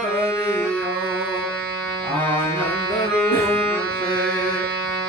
परियो आनंद रूप से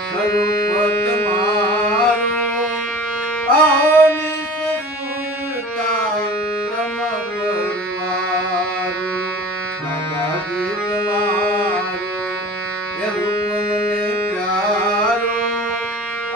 स्वरूप तुम्हारो आओ निसुरता क्रम परवारो दादा जी तुम्हारो ये रूप ने प्यारो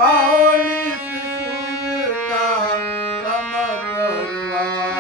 आओ निसुरता क्रम परवारो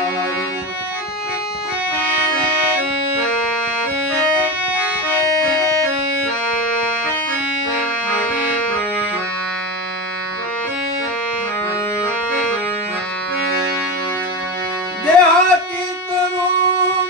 देहातीत रूप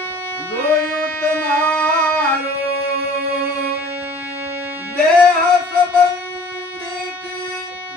જોયું તમારો દેહ સંબંધિત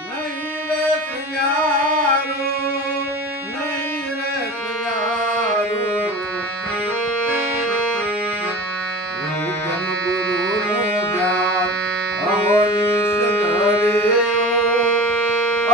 નહીં રે સયારો નહીં રે સયારો હુકમ ગુરુનો જ્ઞાન અહોનિશ ધર્યો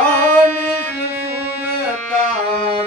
અહોનિશ સુરતા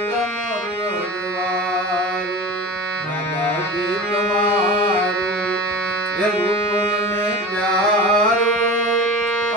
તમ પરવારો દાદાજી તમારો એ રૂપને પ્યારો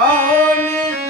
અહોનિશ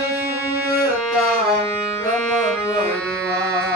સુરતા તમ પરવારો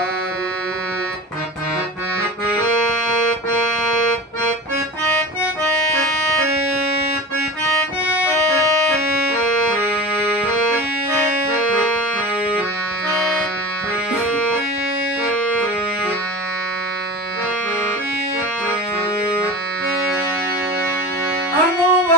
અનુભવ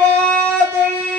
વાદળી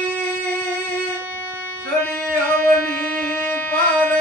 ચડી અવની પર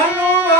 અનુભવ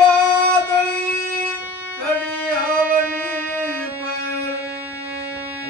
વાદળી ચડી અવની પર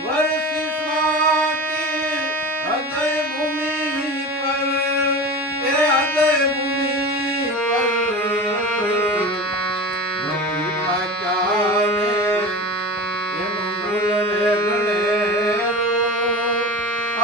વર્ષી સ્વાતિ હૃદય ભૂમિ પર એ હૃદય ભૂમિ પર ભક્તિ પાચાને એનું મૂળ રે ગણેરો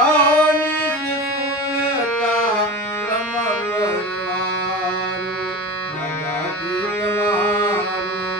અહોનિશ સુરતા તમ પરવારો દાદાજી તમારો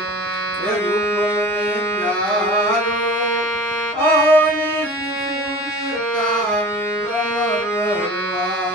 એ રૂપને પ્યારો અહોનિશ સુરતા તમ પરવારો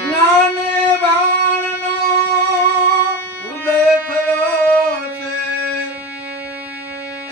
જ્ઞાને બાણનો ઉદય થયો છે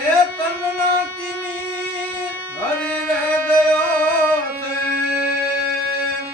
એ તનના તિમિર હરી રે ગયો છે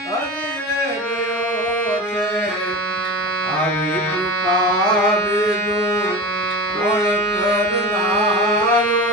હરી રે ગયો છે આવી કૃપા બીજું કોણ કરનારો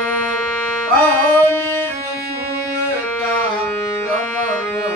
અહોનિશ સુરતા તમ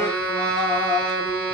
પરવારો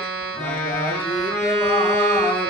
દાદાજી તમારો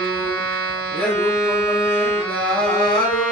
એ રૂપને પ્યારો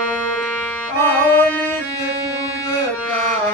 અહોનિશ સુરતા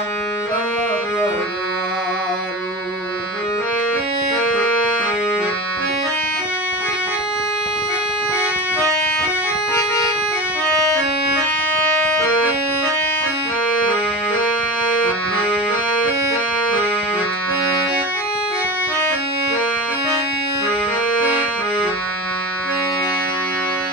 તમ પરવારો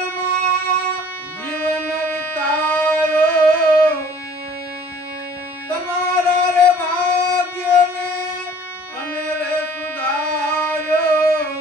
બળાત્કારમાં જીવન વિતારો તમારા રે ભાગ્યને તમે રે સુધાર્યો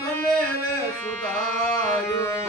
તમે રે સુધાર્યો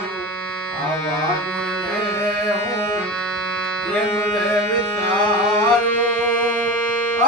આવા ગુણને હું કેમ રે વિચારો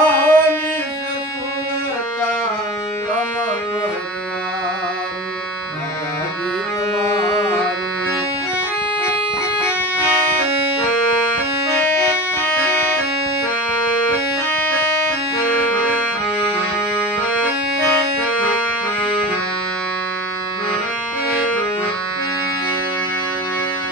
અહોનિશ સુરતા તમ પરવારો દાદાજી તમારો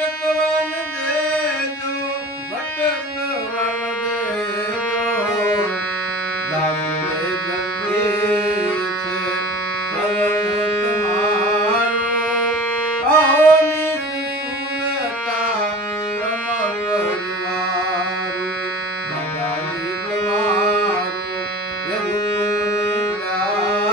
ટેકવાને